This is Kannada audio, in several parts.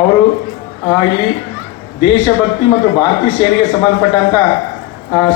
ಅವರು ಇಲ್ಲಿ ದೇಶಭಕ್ತಿ ಮತ್ತು ಭಾರತೀಯ ಸೇನೆಗೆ ಸಂಬಂಧಪಟ್ಟಂಥ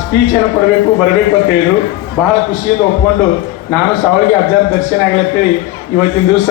ಸ್ಪೀಚನ್ನು ಬರಬೇಕು ಅಂತ ಹೇಳಿದರು. ಬಹಳ ಖುಷಿಯಿಂದ ಒಪ್ಕೊಂಡು ನಾನು ಸಾವಳಿಗೆ ಅಬ್ಜರ್ವ್ ದರ್ಶನ ಆಗಲತ್ತೇಳಿ ಇವತ್ತಿನ ದಿವಸ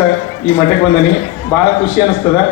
ಈ ಮಠಕ್ಕೆ ಬಂದನಿ. ಭಾಳ ಖುಷಿ ಅನ್ನಿಸ್ತದೆ.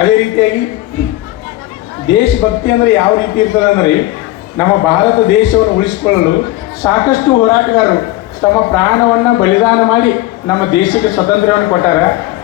ಅದೇ ರೀತಿಯಾಗಿ ದೇಶಭಕ್ತಿ ಅಂದರೆ ಯಾವ ರೀತಿ ಇರ್ತದೆ ಅಂದರೆ, ನಮ್ಮ ಭಾರತ ದೇಶವನ್ನು ಉಳಿಸಿಕೊಳ್ಳಲು ಸಾಕಷ್ಟು ಹೋರಾಟಗಾರರು ತಮ್ಮ ಪ್ರಾಣವನ್ನು ಬಲಿದಾನ ಮಾಡಿ ನಮ್ಮ ದೇಶಕ್ಕೆ ಸ್ವಾತಂತ್ರ್ಯವನ್ನು ಕೊಟ್ಟಾರ.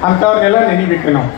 ಅಂಥವ್ರನ್ನೆಲ್ಲ ನೆನಿಬೇಕು. ನಾವು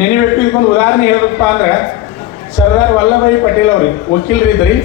ನೆನಿಬೇಕು. ಇದಕ್ಕೊಂದು ಉದಾಹರಣೆ ಹೇಳಬೇಕಪ್ಪ ಅಂದ್ರೆ, ಸರ್ದಾರ್ ವಲ್ಲಭಾಯಿ ಪಟೇಲ್ ಅವ್ರಿ ವಕೀಲರಿದ್ರಿ,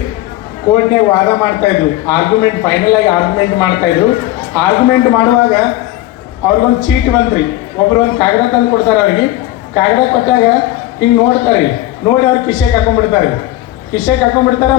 ಕೋರ್ಟ್ನಾಗ ವಾದ ಮಾಡ್ತಾಯಿದ್ರು. ಫೈನಲ್ ಆಗಿ ಆರ್ಗ್ಯುಮೆಂಟ್ ಮಾಡ್ತಾಯಿದ್ರು. ಆರ್ಗ್ಯುಮೆಂಟ್ ಮಾಡುವಾಗ ಅವ್ರಿಗೊಂದು ಚೀಟ್ ಬಂತ್ರಿ. ಒಬ್ರು ಒಂದು ಕಾಗದ ತಂದು ಕೊಡ್ತಾರೆ. ಅವ್ರಿಗೆ ಕಾಗದ ಕೊಟ್ಟಾಗ ಹಿಂಗೆ ನೋಡ್ತಾರೆ. ನೋಡಿ ಅವ್ರು ಕಿಸೆಗೆ ಹಾಕೊಂಡ್ಬಿಡ್ತಾರೆ.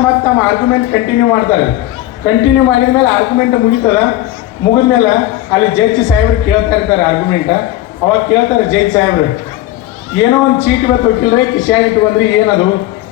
ಮತ್ತು ತಮ್ಮ ಆರ್ಗ್ಯುಮೆಂಟ್ ಕಂಟಿನ್ಯೂ ಮಾಡ್ತಾರೆ. ಕಂಟಿನ್ಯೂ ಮಾಡಿದ ಮೇಲೆ ಆರ್ಗ್ಯುಮೆಂಟ್ ಮುಗಿದ್ಮೇಲೆ ಅಲ್ಲಿ ಜಡ್ಜ್ ಸಾಹೇಬ್ರು ಕೇಳ್ತಾ ಇರ್ತಾರೆ ಆರ್ಗ್ಯುಮೆಂಟ. ಅವಾಗ ಕೇಳ್ತಾರೆ ಜಡ್ಜ್ ಸಾಹೇಬ್ರು, ಏನೋ ಒಂದು ಚೀಟ್ ಇವತ್ತು ವಕೀಲರೇ ಕಿಸೆಯಾಗಿ ಇಟ್ಕೊಂಡ್ರಿ ಏನದು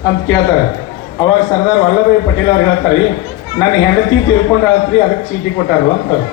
ಅಂತ ಕೇಳ್ತಾರೆ. ಅವಾಗ ಸರ್ದಾರ್ ವಲ್ಲಭಾಯಿ ಪಟೇಲ್ ಅವ್ರು ಹೇಳ್ತಾರೆ, ನನ್ನ ಹೆಂಡತಿ ತಿಳ್ಕೊಂಡ್ರಿ ಅದಕ್ಕೆ ಚೀಟಿ ಕೊಟ್ಟಾರು ಅಂತಾರೆ.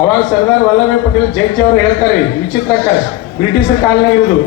ಅವಾಗ ಸರ್ದಾರ್ ವಲ್ಲಭಾಯಿ ಪಟೇಲ್ ಜಡ್ಜ್ ಅವರು ಹೇಳ್ತಾರೆ, ವಿಚಿತ್ರ ಬ್ರಿಟಿಷರ ಕಾಲನೇ ಇರೋದು,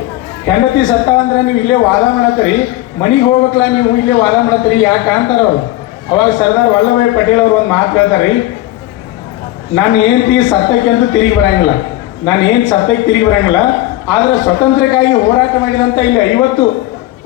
ಹೆಂಡತಿ ಸತ್ತ ಅಂದ್ರೆ ನೀವು ಇಲ್ಲೇ ವಾದ ಮಾಡತ್ತೀರಿ, ಮನೆಗೆ ಹೋಗ್ಬೇಕಲ್ಲ ನೀವು ಇಲ್ಲೇ ವಾದ ಮಾಡತ್ತೀರಿ ಯಾಕೆ ಅಂತಾರೆ ಅವರು. ಅವಾಗ ಸರ್ದಾರ್ ವಲ್ಲಭಾಯಿ ಪಟೇಲ್ ಅವರು ಒಂದು ಮಾತು ಹೇಳ್ತಾರೆ, ನಾನು ಹೆಂಡತಿ ಸತ್ತಕ್ಕೆ ಅಂತೂ ತಿರುಗಿ ಬರಂಗಿಲ್ಲ. ಆದರೆ ಸ್ವತಂತ್ರಕ್ಕಾಗಿ ಹೋರಾಟ ಮಾಡಿದಂಥ ಇಲ್ಲಿ 50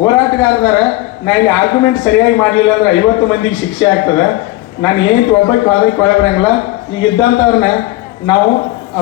ಹೋರಾಟಗಾರದಾರ. ನಾ ಇಲ್ಲಿ ಆರ್ಗ್ಯುಮೆಂಟ್ ಸರಿಯಾಗಿ ಮಾಡಲಿಲ್ಲ ಅಂದ್ರೆ 50 ಮಂದಿಗೆ ಶಿಕ್ಷೆ ಆಗ್ತದೆ. ನಾನು ಹೆಂಡತಿ ಒಬ್ಬಕ್ಕೆ ವಾದಕ್ಕೆ ಒಳಗೆ ಬರಂಗಿಲ್ಲ. ಈಗ ಇದ್ದಂಥವ್ರನ್ನ ನಾವು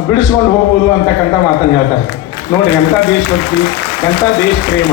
ಬಿಡಿಸ್ಕೊಂಡು ಹೋಗ್ಬೋದು ಅಂತಕ್ಕಂಥ ಮಾತನ್ನು ಹೇಳ್ತಾರೆ. ನೋಡಿ ಎಂಥ ದೇಶಭಕ್ತಿ, ಎಂಥ ದೇಶ ಪ್ರೇಮ.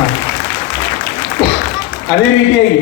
ಅದೇ ರೀತಿಯಾಗಿ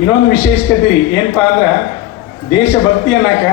ಇನ್ನೊಂದು ವಿಶೇಷತೆ ರೀ ಏನಪ್ಪ ಅಂದ್ರೆ, ದೇಶಭಕ್ತಿ ಅನ್ನಕ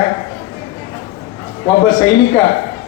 ಒಬ್ಬ ಸೈನಿಕ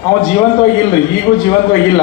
ಅವ ಜೀವಂತವಾಗಿ ಇಲ್ಲರಿ, ಈಗೂ ಜೀವಂತವಾಗಿಲ್ಲ.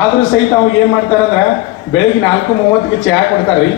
ಆದರೂ ಸಹಿತ ಅವ್ನು ಏನು ಮಾಡ್ತಾರಂದ್ರೆ, ಬೆಳಗ್ಗೆ 4:30ಕ್ಕೆ ಚಹಾ ಕೊಡ್ತಾರೆ ರೀ,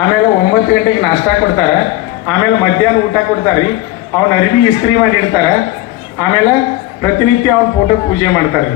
ಆಮೇಲೆ 9 ಗಂಟೆಗೆ ನಾಷ್ಟ ಕೊಡ್ತಾರೆ, ಆಮೇಲೆ ಮಧ್ಯಾಹ್ನ ಊಟ ಕೊಡ್ತಾರೆ ರೀ, ಅವನ ಅರಿವಿ ಇಸ್ತ್ರಿ ಮಾಡಿ ಇಡ್ತಾರೆ, ಆಮೇಲೆ ಪ್ರತಿನಿತ್ಯ ಅವನ ಫೋಟೋಕ್ಕೆ ಪೂಜೆ ಮಾಡ್ತಾರೆ.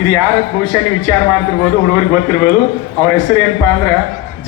ಇದು ಯಾರ ಬಹುಶಃ ನೀವು ವಿಚಾರ ಮಾಡ್ತಿರ್ಬೋದು, ಹುಡುಗರಿಗೆ ಗೊತ್ತಿರ್ಬೋದು. ಅವ್ರ ಹೆಸರು ಏನಪ್ಪ ಅಂದ್ರೆ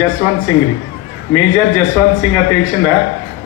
ಜಸ್ವಂತ್ ಸಿಂಗ್ ರೀ, ಮೇಜರ್ ಜಸ್ವಂತ್ ಸಿಂಗ್ ಅಂತ ಹೇಳಿಂದ.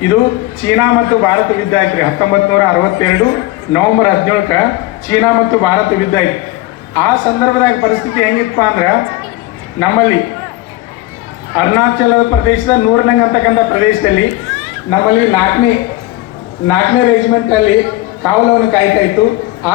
ಇದು ಚೀನಾ ಮತ್ತು ಭಾರತ ಯುದ್ಧ ಆಯ್ತು ರೀ. 1962 ನವೆಂಬರ್ 17ಕ್ಕೆ ಚೀನಾ ಮತ್ತು ಭಾರತ ಯುದ್ಧ ಆಯ್ತು. ಆ ಸಂದರ್ಭದಾಗ ಪರಿಸ್ಥಿತಿ ಹೆಂಗಿತ್ತಪ್ಪ ಅಂದ್ರೆ, ನಮ್ಮಲ್ಲಿ ಅರುಣಾಚಲ ಪ್ರದೇಶದ ನೂರ್ನಂಗ್ ಅಂತಕ್ಕಂಥ ಪ್ರದೇಶದಲ್ಲಿ ನಮ್ಮಲ್ಲಿ 4ನೇ ರೆಜಿಮೆಂಟಲ್ಲಿ ಕಾವಲವನ್ನು ಕಾಯ್ತಾ ಇತ್ತು.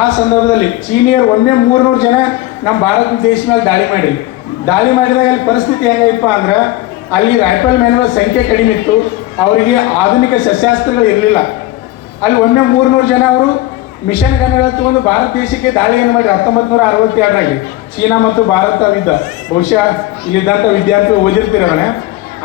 ಆ ಸಂದರ್ಭದಲ್ಲಿ ಚೀನಿಯರು ಒಮ್ಮೆ 300 ಜನ ನಮ್ಮ ಭಾರತ ದೇಶ ಮೇಲೆ ದಾಳಿ ಮಾಡಿದಾಗ ಅಲ್ಲಿ ಪರಿಸ್ಥಿತಿ ಹೆಂಗಾಯ್ತಪ್ಪ ಅಂದ್ರೆ, ಅಲ್ಲಿ ರೈಫಲ್ ಮ್ಯಾನ್ಗಳ ಸಂಖ್ಯೆ ಕಡಿಮೆ ಇತ್ತು, ಅವರಿಗೆ ಆಧುನಿಕ ಶಸ್ತ್ರಾಸ್ತ್ರಗಳು ಇರಲಿಲ್ಲ. ಅಲ್ಲಿ ಒಮ್ಮೆ 300 ಜನ ಅವರು ಮಿಷನ್ ಗನ್ಗಳ ತಗೊಂಡು ಭಾರತ ದೇಶಕ್ಕೆ ದಾಳಿಯನ್ನು ಮಾಡಿ 1962 ಚೀನಾ ಮತ್ತು ಭಾರತ ಯುದ್ಧ. ಬಹುಶಃ ಇಲ್ಲಿದ್ದಂಥ ವಿದ್ಯಾರ್ಥಿಗಳು ಓದಿರ್ತಿರವನೇ.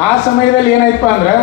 ಆ ಸಮಯದಲ್ಲಿ ಏನಾಯ್ತಪ್ಪ ಅಂದ್ರೆ,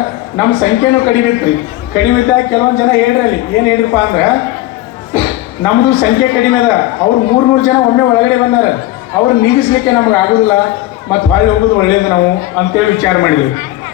ನಮ್ಮ ಸಂಖ್ಯೆನೂ ಕಡಿಮೆ ಇತ್ತು ರೀ. ಕಡಿಮೆ ಇದ್ದಾಗ ಕೆಲವೊಂದು ಜನ ಹೇಳ್ರಲ್ಲಿ ಏನು ಹೇಳಿರಪ್ಪ ಅಂದ್ರೆ, ನಮ್ಮದು ಸಂಖ್ಯೆ ಕಡಿಮೆ ಅದ, ಅವ್ರು 300 ಜನ ಒಮ್ಮೆ ಒಳಗಡೆ ಬಂದಾರ, ಅವ್ರು ನಿಗಿಸ್ಲಿಕ್ಕೆ ನಮ್ಗೆ ಆಗೋದಿಲ್ಲ, ಮತ್ತು ಹೊಳ್ಳಿ ಹೋಗೋದು ಒಳ್ಳೇದು ನಾವು ಅಂತೇಳಿ ವಿಚಾರ ಮಾಡಿದ್ವಿ.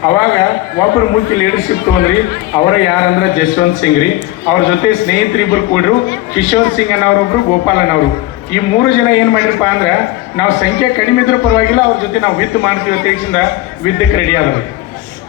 ಅವಾಗ ಒಬ್ಬರು ಮುಖ್ಯ ಲೀಡರ್ಶಿಪ್ ತೊಗೊಂಡ್ರಿ. ಅವರ ಯಾರಂದ್ರೆ ಜಸ್ವಂತ್ ಸಿಂಗ್ ರೀ. ಅವ್ರ ಜೊತೆ ಸ್ನೇಹಿತರಿಬ್ಬರು ಕೂಡ್ರು, ಕಿಶೋರ್ ಸಿಂಗ್ ಅನ್ನೋರೊಬ್ರು, ಗೋಪಾಲ್ ಅನ್ನೋರು. ಈ 3 ಜನ ಏನು ಮಾಡಿರಪ್ಪ ಅಂದ್ರೆ, ನಾವು ಸಂಖ್ಯೆ ಕಡಿಮೆ ಇದ್ರೂ ಪರವಾಗಿಲ್ಲ, ಅವ್ರ ಜೊತೆ ನಾವು ವಿತ್ ಮಾಡ್ತೀವಿ ಅಂತ ಹೇಳಿಂದ ವಿದ್ಯಕ್ಕೆ ರೆಡಿ ಆದ್ರಿ.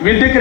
ವಿದ್ಯಕ್ಕೆ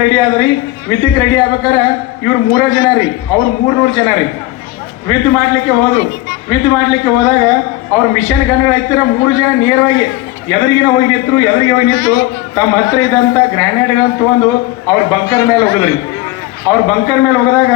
ರೆಡಿ ಆಗ್ಬೇಕಾರೆ ಇವ್ರು 3 ಜನ ರೀ, ಅವ್ರು 300 ಜನ ರೀ. ವಿದ್ ಮಾಡಲಿಕ್ಕೆ ಹೋದಾಗ ಅವ್ರ ಮಿಷನ್ ಗನ್ಗಳು ಐತಿರ 3 ಜನ ನೇರವಾಗಿ ಎದುರಿಗೆ ಹೋಗಿ ನಿಂತು ತಮ್ಮ ಹತ್ರ ಇದ್ದಂಥ ಗ್ರ್ಯಾನೇಡ್ಗಳನ್ನು ತೊಗೊಂಡು ಅವ್ರ ಬಂಕರ್ ಮೇಲೆ ಹೋಗಿದ್ರಿ. ಅವ್ರ ಬಂಕರ್ ಮೇಲೆ ಹೋಗಿದಾಗ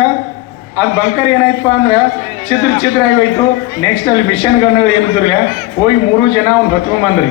ಅದು ಬಂಕರ್ ಏನಾಯ್ತಪ್ಪ ಅಂದ್ರೆ ಛಿದ್ರ ಆಗಿ ಹೋಯ್ತು. ನೆಕ್ಸ್ಟ್ ಅಲ್ಲಿ ಮಿಷನ್ ಗನ್ಗಳು ಏನಿದ್ರಲ್ಲ ಹೋಗಿ 3 ಜನ ಅವ್ನು ಹೊತ್ಕೊಂಡ್ಬಂದ್ರಿ.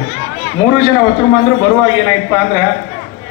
3 ಜನ ಹೊತ್ಕೊಂಡ್ಬಂದ್ರು. ಬರುವಾಗ ಏನಾಯ್ತಪ್ಪ ಅಂದ್ರೆ,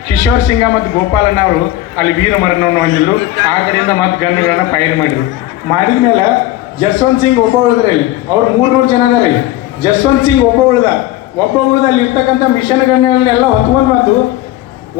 ಕಿಶೋರ್ ಸಿಂಗ ಮತ್ತು ಗೋಪಾಲಣ್ಣ ಅವರು ಅಲ್ಲಿ ವೀರ ಮರಣವನ್ನು ಹೊಂದಿದ್ರು. ಆ ಕಡೆಯಿಂದ ಮತ್ತೆ ಗನ್ಗಳನ್ನ ಫೈರ್ ಮಾಡಿದ ಮೇಲೆ ಜಸ್ವಂತ್ ಸಿಂಗ್ ಒಬ್ಬ ಉಳಿದ್ರಿ. ಅಲ್ಲಿ ಅವ್ರು 300 ಜನ ಅದ ರೀ. ಜಸ್ವಂತ್ ಸಿಂಗ್ ಒಬ್ಬ ಉಳ್ದ ಅಲ್ಲಿ ಇರ್ತಕ್ಕಂಥ ಮಿಷನ್ ಗನ್ಗಳನ್ನೆಲ್ಲ ಹೊತ್ಕೊಂಡು ಬಂದು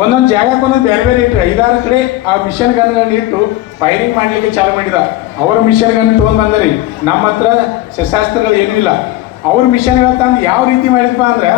ಒಂದೊಂದು ಜಾಗಕ್ಕೆ ಒಂದೊಂದು ಬೇರೆ ಇಟ್ಟರು. 5-6 ಕಡೆ ಆ ಮಿಷನ್ ಗನ್ಗಳನ್ನ ಇಟ್ಟು ಫೈರಿಂಗ್ ಮಾಡಲಿಕ್ಕೆ ಚಾಲು ಮಾಡಿದ. ಅವರ ಮಿಷನ್ ಗನ್ ತೊಗೊಂಡು ಬಂದರಿ. ನಮ್ಮ ಹತ್ರ ಶಸ್ತ್ರಾಸ್ತ್ರಗಳು ಏನೂ ಇಲ್ಲ. ಅವ್ರ ಮಿಷನ್ಗಳು ತಂದು ಯಾವ ರೀತಿ ಮಾಡಿದಪ್ಪ ಅಂದ್ರೆ,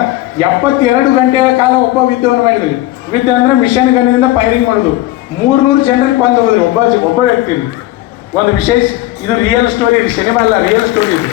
72 ಗಂಟೆಗಳ ಕಾಲ ಒಬ್ಬ ಯುದ್ಧವನ್ನು ಮಾಡಿದ್ರಿ. ಯುದ್ಧ ಅಂದ್ರೆ ಮಿಷನ್ ಗನ್ನಿಂದ ಫೈರಿಂಗ್ ಮಾಡೋದು. 300 ಜನರಿಗೆ ಕೊಂದು ಹೋದ್ರಿ ಒಬ್ಬ ವ್ಯಕ್ತಿ. ಒಂದು ವಿಶೇಷ, ಇದು ರಿಯಲ್ ಸ್ಟೋರಿ, ಸಿನಿಮಾ ಅಲ್ಲ, ರಿಯಲ್ ಸ್ಟೋರಿ ಇದು.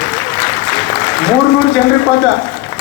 300 ಜನರಿಗೆ ಕೊಂದ.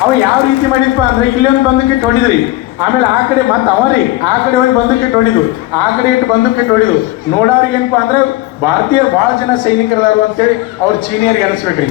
ಅವ ಯಾವ ರೀತಿ ಮಾಡಿದಪ್ಪ ಅಂದ್ರೆ, ಇಲ್ಲೊಂದು ಬಂದಕ್ಕೆ ಹೊಡಿದ್ರಿ, ಆಮೇಲೆ ಆ ಕಡೆ ಮತ್ತೆ ಅವರಿ ಆ ಕಡೆ ಹೋಗಿ ಬಂದಕ್ಕೆ ಹೊಡಿದು, ಆ ಕಡೆ ಇಟ್ಟು ಬಂದಕ್ಕೆ ಹೊಡಿದು. ನೋಡೋರಿಗೆ ಏನಪ್ಪ ಅಂದ್ರೆ, ಭಾರತೀಯರು ಭಾಳ ಜನ ಸೈನಿಕರದಾರು ಅಂತೇಳಿ ಅವ್ರು ಚೀನಿಯರಿಗೆ ಅನಿಸ್ಬೇಕ್ರಿ.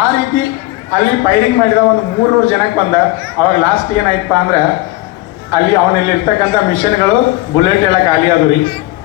ಆ ರೀತಿ ಅಲ್ಲಿ ಫೈರಿಂಗ್ ಮಾಡಿದ ಒಂದು 300 ಜನಕ್ಕೆ ಬಂದ. ಅವಾಗ ಲಾಸ್ಟ್ ಏನಾಯ್ತಪ್ಪ ಅಂದ್ರೆ ಅಲ್ಲಿ ಅವನಲ್ಲಿ ಇರ್ತಕ್ಕಂಥ ಮಿಷನ್ಗಳು ಬುಲೆಟ್ ಎಲ್ಲ ಖಾಲಿ ಆದವು ರೀ,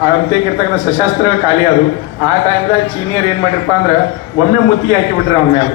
ಅಂತೆಗಿರ್ತಕ್ಕಂಥ ಸಶಸ್ತ್ರಗಳು ಖಾಲಿ ಆದವು. ಆ ಟೈಮ್ದಾಗ ಚೀನಿಯರ್ ಏನು ಮಾಡಿರಪ್ಪ ಅಂದ್ರೆ ಒಮ್ಮೆ ಮುತ್ತಿಗೆ ಹಾಕಿಬಿಟ್ರೆ ಅವನ ಮೇಲೆ.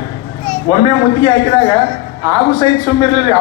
ಒಮ್ಮೆ ಮುತ್ತಿಗೆ ಹಾಕಿದಾಗ ಆಗು ಸಹಿತ ಸುಮ್ಮಿರ್ಲಿಲ್ಲ,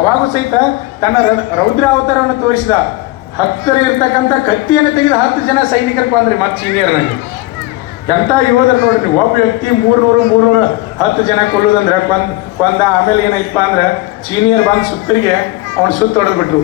ಅವಾಗೂ ಸಹಿತ ತನ್ನ ರೌದ್ರ ಅವತಾರವನ್ನು ತೋರಿಸಿದ. ಹತ್ತಿರ ಇರ್ತಕ್ಕಂಥ ಕತ್ತಿಯನ್ನು ತೆಗೆದು 10 ಜನ ಸೈನಿಕರಿಗೆ ಬಂದ್ರಿ ಮತ್ತೆ ಚೀನಿಯರ್ನಲ್ಲಿ. ಎಂಥ ಯೋಧರು ನೋಡ್ರಿ, ಒಬ್ಬ ವ್ಯಕ್ತಿ 310 ಜನ ಕೊಲ್ಲೋದಂದ್ರೆ ಕೊಂದ. ಆಮೇಲೆ ಏನಾಯ್ತಪ್ಪ ಅಂದ್ರೆ ಚೀನಿಯರ್ ಬಂದು ಸುತ್ತರಿಗೆ ಅವ್ನು ಸುತ್ತ ಹೊಡೆದ್ಬಿಟ್ರು.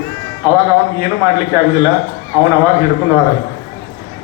ಅವಾಗ ಅವ್ನಿಗೆ ಏನೂ ಮಾಡಲಿಕ್ಕೆ ಆಗೋದಿಲ್ಲ, ಅವನು ಅವಾಗ ಹಿಡ್ಕೊಂಡು ಹೋದ.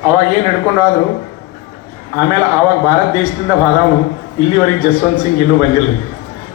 ಅವಾಗ ಏನು ಹಿಡ್ಕೊಂಡು ಹೋದ್ರು. ಆಮೇಲೆ ಆವಾಗ ಭಾರತ ದೇಶದಿಂದ ಹೋದವನು ಇಲ್ಲಿವರೆಗೆ ಜಸ್ವಂತ್ ಸಿಂಗ್ ಇನ್ನೂ ಬಂದಿಲ್ಲ ರೀ.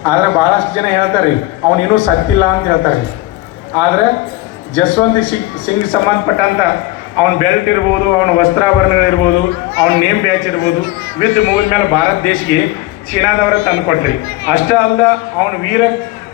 ಆದರೆ ಭಾಳಷ್ಟು ಜನ ಹೇಳ್ತಾರೆ ಅವನು ಇನ್ನೂ ಸತ್ತಿಲ್ಲ ಅಂತ ಹೇಳ್ತಾರೆ. ಆದರೆ ಜಸ್ವಂತ್ ಸಿಂಗ್ ಸಂಬಂಧಪಟ್ಟಂಥ ಅವನ ಬೆಲ್ಟ್ ಇರ್ಬೋದು, ಅವನ ವಸ್ತ್ರಾಭರಣಗಳಿರ್ಬೋದು, ಅವನ ನೇಮ್ ಬ್ಯಾಚ್ ಇರ್ಬೋದು, ವಿದ್ ಮುಗಿದ ಮೇಲೆ ಭಾರತ ದೇಶಕ್ಕೆ ಚೀನಾದವರ ತಂದು ಕೊಟ್ರಿ. ಅಷ್ಟೇ ಅಲ್ಲದ ಅವನ ವೀರ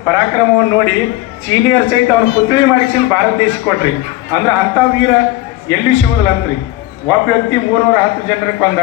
ಪರಾಕ್ರಮವನ್ನು ನೋಡಿ ಚೀನಿಯರ್ ಸಹಿತ ಅವನ ಪುತ್ಳಿ ಮಾಡಿಸಿದ ಭಾರತ ದೇಶಕ್ಕೆ ಕೊಟ್ರಿ. ಅಂದ್ರೆ ಅಂಥ ವೀರ ಎಲ್ಲಿ ಸಿಗೋದಿಲ್ಲ ಅಂತ್ರಿ. ಒಬ್ಬ ವ್ಯಕ್ತಿ 310 ಜನರಿಗೆ ಬಂದ.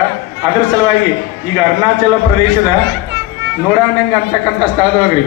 ಅದ್ರ ಸಲುವಾಗಿ ಈಗ ಅರುಣಾಚಲ ಪ್ರದೇಶದ ನೂರಾನಂಗ್ ಅಂತಕ್ಕಂಥ ಸ್ಥಳದೊಳಗ್ರಿ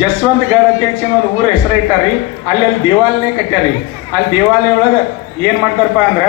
ಜಸ್ವಂತ್ ಗಢ್ ಅಧ್ಯಕ್ಷನ ಒಂದು ಊರ ಹೆಸರು ಇಟ್ಟಾರಿ. ಅಲ್ಲಿ ದೇವಾಲಯ ಕಟ್ಟಾರಿ. ಅಲ್ಲಿ ದೇವಾಲಯ ಒಳಗೆ ಏನು ಮಾಡ್ತಾರಪ್ಪ ಅಂದ್ರೆ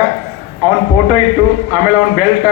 ಅವನ ಫೋಟೋ ಇಟ್ಟು, ಆಮೇಲೆ ಅವನ ಬೆಲ್ಟ,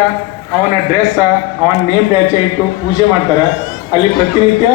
ಅವನ ಡ್ರೆಸ್ಸ, ಅವನ ನೇಮ್ ಬ್ಯಾಚ ಇಟ್ಟು ಪೂಜೆ ಮಾಡ್ತಾರೆ. ಅಲ್ಲಿ ಪ್ರತಿನಿತ್ಯ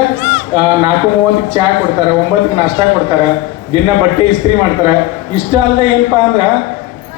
4:30ಕ್ಕೆ ಚಹಾ ಕೊಡ್ತಾರೆ, 9ಕ್ಕೆ ನಾಷ್ಟ ಕೊಡ್ತಾರೆ, ದಿನ ಬಟ್ಟೆ ಇಸ್ತ್ರಿ ಮಾಡ್ತಾರೆ. ಇಷ್ಟ ಅಲ್ಲದೆ ಏನಪ್ಪ ಅಂದ್ರೆ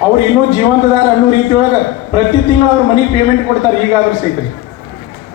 ಅವ್ರು ಇನ್ನೂ ಜೀವಂತದಾರ ಅನ್ನೋ ರೀತಿ ಒಳಗೆ ಪ್ರತಿ ತಿಂಗಳು ಅವ್ರ ಮನೆಗೆ ಪೇಮೆಂಟ್ ಕೊಡ್ತಾರೆ. ಈಗಾದರೂ ಸಹಿತ ರೀ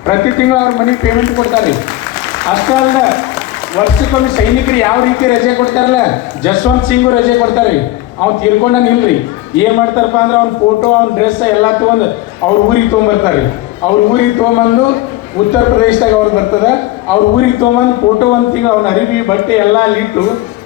ಪ್ರತಿ ತಿಂಗಳು ಅವ್ರ ಮನೆಗೆ ಪೇಮೆಂಟ್ ಕೊಡ್ತಾರೆ. ಅಷ್ಟೇ ಅಲ್ಲ, ವರ್ಷಕ್ಕೊಮ್ಮೆ ಸೈನಿಕರು ಯಾವ ರೀತಿ ರಜೆ ಕೊಡ್ತಾರಲ್ಲ, ಜಸ್ವಂತ್ ಸಿಂಗು ರಜೆ ಕೊಡ್ತಾರೆ ರೀ. ಅವ್ನು ತೀರ್ಕೊಂಡ ನಿಲ್ರಿ. ಏನು ಮಾಡ್ತಾರಪ್ಪ ಅಂದ್ರೆ ಅವ್ನ ಫೋಟೋ, ಅವ್ನ ಡ್ರೆಸ್ ಎಲ್ಲ ತೊಗೊಂಡು ಅವ್ರ ಊರಿಗೆ ತೊಗೊಂಬರ್ತಾರೆ. ಅವ್ರ ಊರಿಗೆ ತೊಗೊಂಬಂದು ಉತ್ತರ ಪ್ರದೇಶದಾಗ ಅವ್ರು ಬರ್ತದೆ. ಅವ್ರ ಊರಿಗೆ ತೊಗೊಂಬಂದು ಫೋಟೋ ಒಂದು ತಿಂಗಳು ಅವ್ನ ಅರಿವಿ ಬಟ್ಟೆ ಎಲ್ಲ ಅಲ್ಲಿಟ್ಟು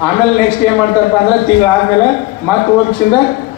ಆಮೇಲೆ ನೆಕ್ಸ್ಟ್ ಏನು ಮಾಡ್ತಾರಪ್ಪ ಅಂದ್ರೆ ತಿಂಗಳಾದ್ಮೇಲೆ ಮತ್ತೆ ಓದಿಸಿಂದ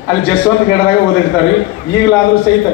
ಅಲ್ಲಿ ಜಸ್ವಂತ್ ಗಢದಾಗ ಓದಿರ್ತಾರೆ. ಈಗಲಾದರೂ ಸಹಿತ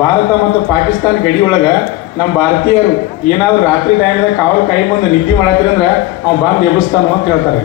ಭಾರತ ಮತ್ತು ಪಾಕಿಸ್ತಾನ ಗಡಿ ಒಳಗೆ ನಮ್ಮ ಭಾರತೀಯರು ಏನಾದರೂ ರಾತ್ರಿ ಟೈಮ್ದಾಗ ಕಾವಲು ಕೈ ಮುಂದೆ ನಿದ್ದೆ ಮಾಡತ್ತೀರಿ ಅಂದ್ರೆ ಅವ್ನು ಬಂದು ಎಬ್ಬಿಸ್ತಾನೋ ಅಂತ ಹೇಳ್ತಾರೆ.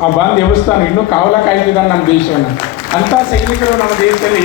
ಅವ್ನು ಬಂದು ಎಬ್ಬಿಸ್ತಾನೆ, ಇನ್ನೂ ಕಾವಲ ಕಾಯ್ತಿದ್ದಾನೆ ನಮ್ಮ ದೇಶವನ್ನು. ಅಂಥ ಸೈನಿಕರು ನಮ್ಮ ದೇಶದಲ್ಲಿ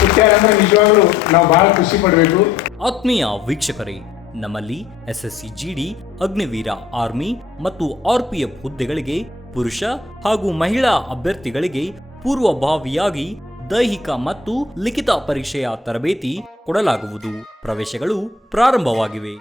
ಹುಟ್ಟ್ಯಾರಂದ್ರೆ ನಿಜವಾಗ್ಲೂ ನಾವು ಭಾಳ ಖುಷಿ ಪಡಬೇಕು. ಆತ್ಮೀಯ ವೀಕ್ಷಕರೇ, ನಮ್ಮಲ್ಲಿ SSC GD, ಅಗ್ನಿವೀರ ಆರ್ಮಿ ಮತ್ತು RPF ಹುದ್ದೆಗಳಿಗೆ ಪುರುಷ ಹಾಗೂ ಮಹಿಳಾ ಅಭ್ಯರ್ಥಿಗಳಿಗೆ ಪೂರ್ವಭಾವಿಯಾಗಿ ದೈಹಿಕ ಮತ್ತು ಲಿಖಿತ ಪರೀಕ್ಷೆಯ ತರಬೇತಿ ಕೊಡಲಾಗುವುದು. ಪ್ರವೇಶಗಳು ಪ್ರಾರಂಭವಾಗಿವೆ.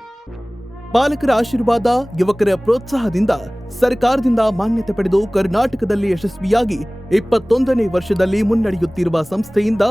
ಪಾಲಕರ ಆಶೀರ್ವಾದ, ಯುವಕರ ಪ್ರೋತ್ಸಾಹದಿಂದ ಸರ್ಕಾರದಿಂದ ಮಾನ್ಯತೆ ಪಡೆದು ಕರ್ನಾಟಕದಲ್ಲಿ ಯಶಸ್ವಿಯಾಗಿ 21ನೇ ವರ್ಷದಲ್ಲಿ ಮುನ್ನಡೆಯುತ್ತಿರುವ ಸಂಸ್ಥೆಯಿಂದ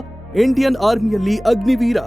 ಇಂಡಿಯನ್ ಆರ್ಮಿಯಲ್ಲಿ Agniveer,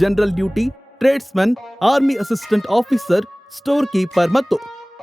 general duty, tradesman, army assistant officer, store keeper ಮತ್ತು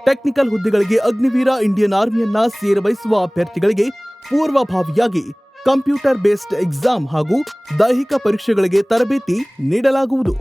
ಟೆಕ್ನಿಕಲ್ ಹುದ್ದೆಗಳಿಗೆ ಅಗ್ನಿವೀರ ಇಂಡಿಯನ್ ಆರ್ಮಿಯನ್ನ ಸೇರಬಯಸುವ ಅಭ್ಯರ್ಥಿಗಳಿಗೆ ಪೂರ್ವಭಾವಿಯಾಗಿ ಕಂಪ್ಯೂಟರ್ ಬೇಸ್ಡ್ ಎಕ್ಸಾಮ್ ಹಾಗೂ ದೈಹಿಕ ಪರೀಕ್ಷೆಗಳಿಗೆ ತರಬೇತಿ ನೀಡಲಾಗುವುದು.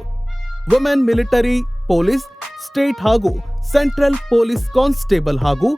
ವುಮೆನ್ ಮಿಲಿಟರಿ, ಪೊಲೀಸ್, ಸ್ಟೇಟ್ ಹಾಗೂ ಸೆಂಟ್ರಲ್ ಪೊಲೀಸ್ ಕಾನ್ಸ್ಟೇಬಲ್ ಹಾಗೂ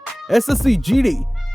SSC GD,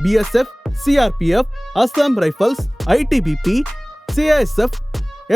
BSF, CRPF, Assam rifles, ITBP, CISF,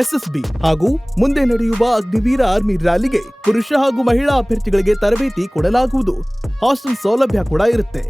SSB ಹಾಗೂ ಮುಂದೆ ನಡೆಯುವ ಅಗ್ನಿವೀರ ಆರ್ಮಿ ರ್ಯಾಲಿಗೆ ಪುರುಷ ಹಾಗೂ ಮಹಿಳಾ ಅಭ್ಯರ್ಥಿಗಳಿಗೆ ತರಬೇತಿ ಕೊಡಲಾಗುವುದು. ಹಾಸ್ಟೆಲ್ ಸೌಲಭ್ಯ ಕೂಡ ಇರುತ್ತೆ.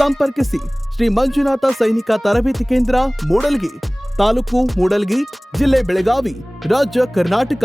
ಸಂಪರ್ಕಿಸಿ ಶ್ರೀ ಮಂಜುನಾಥ ಸೈನಿಕ ತರಬೇತಿ ಕೇಂದ್ರ, ಮೂಡಲ್ಗಿ, ತಾಲೂಕು ಮೂಡಲ್ಗಿ, ಜಿಲ್ಲೆ ಬೆಳಗಾವಿ, ರಾಜ್ಯ ಕರ್ನಾಟಕ.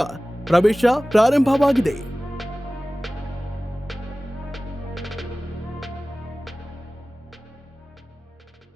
ಪ್ರವೇಶ ಪ್ರಾರಂಭವಾಗಿದೆ.